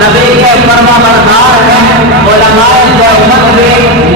نبی کے فرما بردار ہیں، علماء دیوبند بھی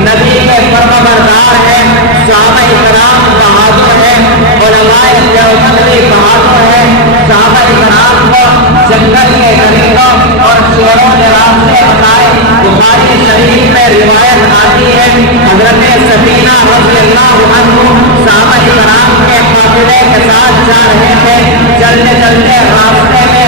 نبی کے فرما بردار ہیں، صحابہ کرام بہادر ہیں، علماء دیوبند بھی بہادر ہیں، صحابہ کرام کو جنگل کے درندوں اور شیروں نے راستے بتائے۔ بخاری شریف میں روایت آتی ہے حضرت سفینہ رضی اللہ عنہ صحابہ کرام کے قافلے کے ساتھ جا رہے تھے، چلتے چلتے راستے میں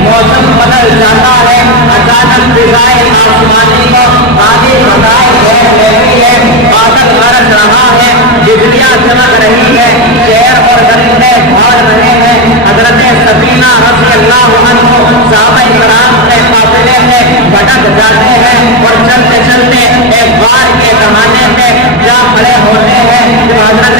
موسم بدل جاتا ہے، اچانک فضائے آسمانی کو آدھی فضائے گھیر لیتی ہے، بادل گرج رہا ہے، بجلیاں چمک رہی ہے، شیر اور درندے بھاگ رہے ہیں۔ حضرت سفینہ رضی اللہ عنہ صحابہ کرام کے قافلے سے بھٹک جاتے ہیں اور چلتے چلتے ایک غار کے دہانے پہ جا کھڑے ہوتے ہیں۔ جب حضرت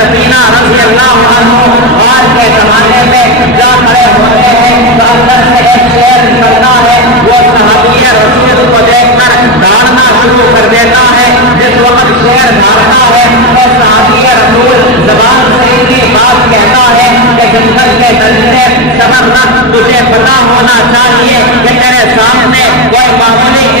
سفینہ رضی اللہ عنہ غار کے دہانے پہ جا کھڑے ہوتے ہیں تو اندر سے ایک شیر نکلتا ہے، وہ صحابی رسول کو دیکھ کر دھاڑنا شروع کر دیتا ہے۔ جس وقت شیر دھاڑتا ہے تو صحابی رسول زبان سے اتنی بات کہتا ہے کہ جنگل کے درندے سبق رکھ، تجھے پتا ہونا چاہیے کہ تیرے سامنے کوئی معمولی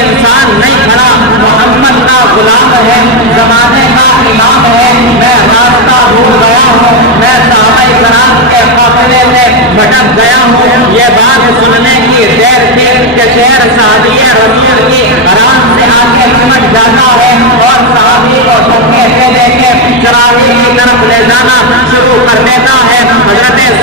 انسان نہیں کھڑا، محمد کا غلام ہے، زمانے کا امام ہے، میں راستہ بھول گیا ہوں، میں صحابہ کرام کے قافلے سے بھٹک گیا ہوں۔ یہ بات سننے کی دیر تھی کہ شیر صحابی رسول کی آرام سے آگے سمجھ جاتا ہے اور صحابی کو دھکے دے دے کے چراغی کی طرف لے جانا شروع کر دیتا ہے۔ حضرت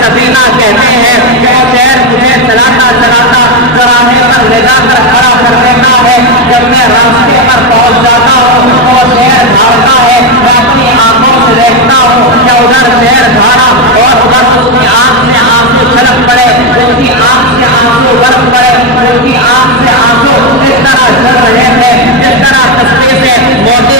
سفینہ کہتے ہیں کہ وہ شیر مجھے چلاتا چلاتا چراغے پر لے جا کر کھڑا کر دیتا ہے۔ جب میں راستے پر پہنچ جاتا ہوں تو وہ شیر دھاڑتا ہے، میں اپنی آنکھوں سے دیکھتا ہوں کہ ادھر شیر دھاڑا اور ادھر اس کی آنکھ سے آنسو چھلک پڑے، اس کی آنکھ سے آنسو برس پڑے، اس کی آنکھ سے آنسو اس طرح جھڑ رہے تھے جس طرح کشتی سے موتی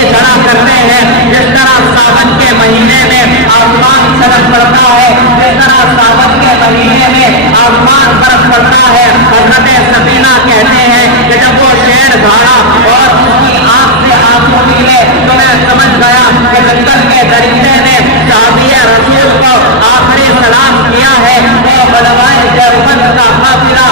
جھڑا کرتے ہیں، جس طرح ساون کے مہینے میں آسمان چھلک پڑتا ہے، جس طرح ساون کے مہینے میں آسمان برف پڑتا ہے۔ حضرت سفینہ کہتے ہیں کہ جب وہ شیر دھاڑا اور اس کی آنکھ سے آنسو نکلے تو میں سمجھ گیا کہ جنگل کے درندے نے صحابی رسول کو آخری سلام کیا ہے۔ وہ علماء دیوبند کا قافلہ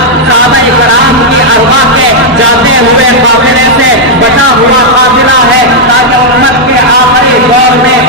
صحابہ کرام کی ارواح کے جاتے ہوئے قافلے سے بٹا ہوا قافلہ ہے تاکہ امت کے آخری دور میں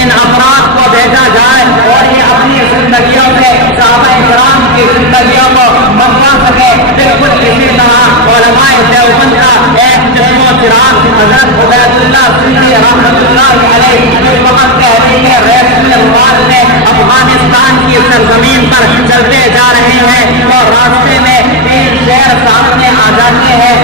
ان افراد کو بھیجا جائے اور یہ اپنی زندگیوں سے صحابہ کرام کی زندگیوں کو منوا سکے۔ بالکل اسی طرح علماء دیوبند کا ایک چشم و چراغ حضرت عبید اللہ سندھی رحمۃ اللہ علیہ اس وقت تحریک ریس الوال میں افغانستان کی سرزمین پر چلتے جا رہے ہیں تو راستے میں تین شیر سامنے آ جاتے ہیں۔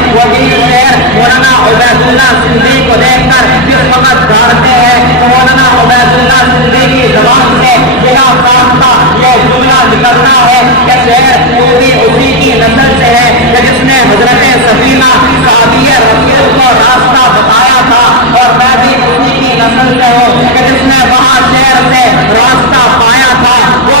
وہ تین شیر مولانا عبید اللہ سندھی کو دیکھ کر جس وقت دھاڑتے ہیں تو مولانا عبید اللہ سندھی کی زبان سے بنا ساختہ یہ جملہ نکلتا ہے کہ شیر تو بھی اسی کی نسل سے ہے کہ جس نے حضرت سفینہ صحابی رسول کو راستہ بتایا تھا، اور میں بھی اسی کی نسل سے ہوں کہ جس نے وہاں شیر سے راستہ پایا تھا۔ وہ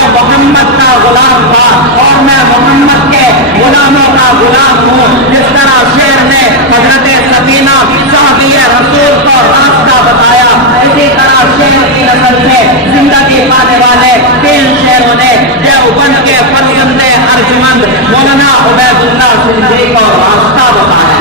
محمد کا غلام تھا اور میں محمد کے غلاموں کا غلام ہوں۔ جس طرح شیر نے حضرت سفینہ صحابی رسول کو راستہ بتایا، اسی طرح شیر کی نسل سے زندگی پانے والے تین شیروں نے دیوبند کے فرزند ارجمند مولانا عبید اللہ سندھی کو راستہ بتایا۔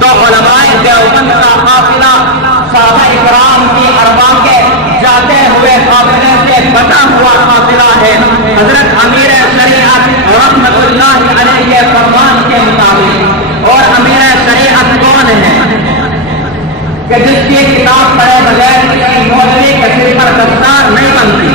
تو علماء دیوبند کا قافلہ صحابہ کرام کی ارواح کے جاتے ہوئے قافلے سے بٹا ہوا قافلہ ہے۔ حضرت امیر شریعت رحمۃ اللہ علیہ کے فرمان کے مطابق، اور امیر شریعت کون ہے کہ جس کی کتاب پڑھے بغیر کسی مولوی کے سر پر دستار نہیں بنتی،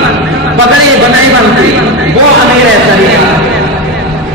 پگڑی نہیں بنتی، وہ امیر شریعت۔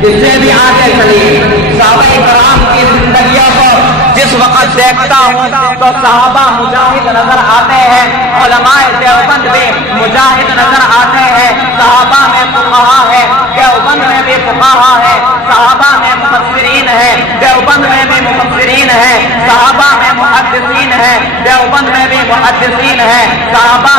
اس سے بھی آگے چلیے، صحابہ کرام کی زندگیوں کو جس وقت دیکھتا ہوں تو صحابہ مجاہد نظر آتے ہیں، علماء دیوبند بھی مجاہد نظر آتے ہیں، صحابہ میں فقہا ہے، دیوبند میں بھی فقہا ہے، صحابہ میں مفسرین ہے، دیوبند میں بھی مفسرین ہے، صحابہ میں محدثین ہے، دیوبند میں بھی محدثین ہے، صحابہ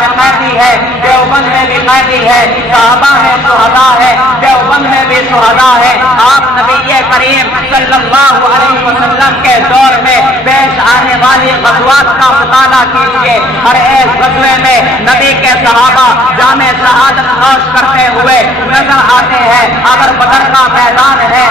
میں قیدی ہے، دیوبند میں بھی قیدی ہے، صحابہ میں شہداء ہے، دیوبند میں بھی شہداء ہے۔ آپ نبی کریم صلی اللہ علیہ وسلم کے دور میں پیش آنے والی غزوات کا مطالعہ کیجیے، ہر ایک غزوے میں نبی کے صحابہ جام شہادت نوش کرتے ہوئے نظر آتے ہیں۔ اگر بدر کا میدان ہے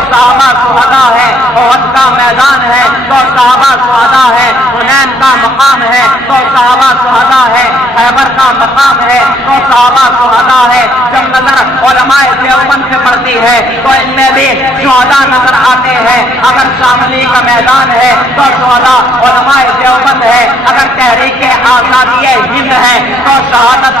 صحابہ شہداء ہے، احد کا میدان ہے تو صحابہ شہداء ہے، حنین کا مقام ہے تو صحابہ شہداء ہے، خیبر کا مقام ہے تو صحابہ شہداء ہے۔ جب نظر علماء دیوبند سے پڑتی ہے تو ان میں بھی شہداء نظر آتے ہیں۔ اگر شاملی کا میدان ہے تو شہداء علماء دیوبند ہے، اگر تحریک آزادی ہند ہے تو شہادت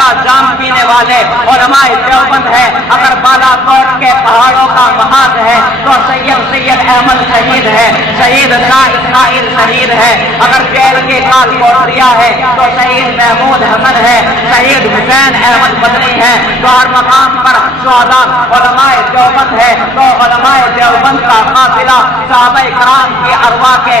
کا جام پینے والے علماء دیوبند ہے، اگر بالا کوٹ کے پہاڑوں کا محاذ ہے تو سید احمد شہید ہے، شہید شاہ اسماعیل شہید ہے، اگر جیل کی کال کوٹریا ہے تو شہید محمود حسن ہے، شہید حسین احمد مدنی ہے۔ تو ہر مقام پر شہداء علماء دیوبند ہے تو علماء دیوبند کا قافلہ صحابہ کرام کی ارواح کے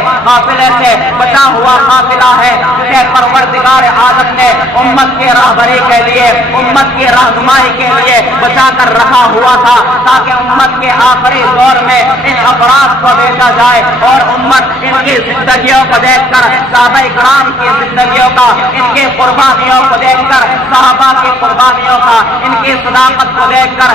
قافلے سے بچا ہوا قافلہ ہے، جسے پروردگار عالم نے امت کی راہبری کے لیے، امت کی رہنمائی کے لیے بچا کر رکھا ہوا تھا، تاکہ امت کے آخری دور میں ان افراد کو دیکھا جائے اور امت ان کی زندگیوں کو دیکھ کر، صحابہ کرام کی زندگیوں کا، ان کی قربانیوں کو دیکھ کر، صحابہ کی قربانیوں کا، ان کی صداقت کو دیکھ کر،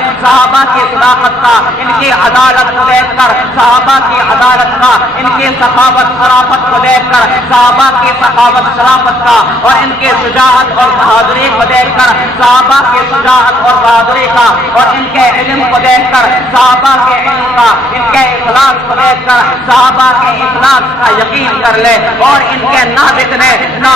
صحابہ کی صداقت کا، ان کی عدالت کو دیکھ کر، صحابہ کی عدالت کا، ان کی سخاوت شرافت کو دیکھ کر، صحابہ کی سخاوت شرافت کا، اور ان کی شجاعت اور بہادری کو دیکھ کر، صحابہ کی شجاعت اور بہادری کا، اور ان کے علم کو دیکھ کر، صحابہ کے علم کا، ان کے اخلاص کو دیکھ کر صحابہ کے اخلاص کا یقین کر لے، اور ان کے نہ بکنے نہ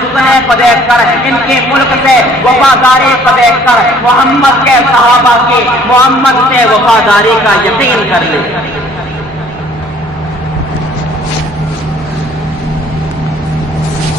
جھکنے کو دیکھ کر، ان کی ملک سے وفاداری کو دیکھ کر محمد کے صحابہ کی محمد سے وفاداری کا یقین کر لے۔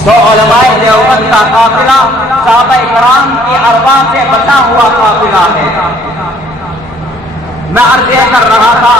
تو علماء دیوبند کا قافلہ صحابہ کرام کی ارواح سے بچا ہوا قافلہ ہے۔ میں عرض یہ کر رہا تھا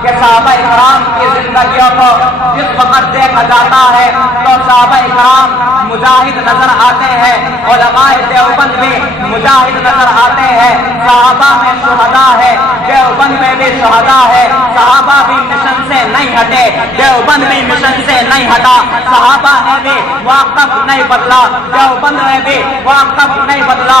کہ صحابہ کرام کی زندگیوں کو جس وقت دیکھا جاتا ہے تو صحابہ کرام مجاہد نظر آتے ہیں، علماء دیوبند بھی مجاہد نظر آتے ہیں، صحابہ میں شہداء ہے، دیوبند میں بھی شہداء ہے، صحابہ بھی مشن سے نہیں ہٹے، دیوبند بھی مشن سے نہیں ہٹا، صحابہ نے بھی واقف نہیں بدلا، دیوبند نے بھی واقف نہیں بدلا،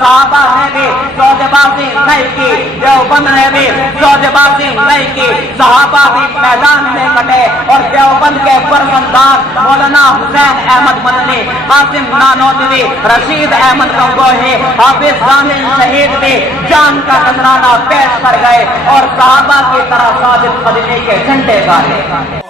صحابہ نے بھی سودے بازی نہیں کی، دیوبند نے بھی سودے بازی نہیں کی، صحابہ بھی میدان میں کٹے، اور دیوبند کے فرزندان مولانا حسین احمد مدنی، قاسم نانوتوی، رشید احمد گنگوہی، حافظ ضامن شہید بھی جان کا نذرانہ پیش کر گئے اور صحابہ کی طرح ثابت قدمی کے جھنڈے گاڑے۔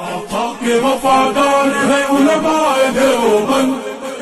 آقا کے وفادار ہے علماء دیوبند،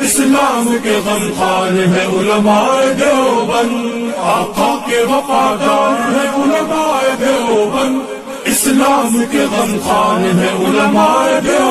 اسلام کے غمخوار ہے علماء دیوبند، آقا کے وفادار ہے علماء دیوبند، اسلام کے غمخوار ہے علماء دیوبند۔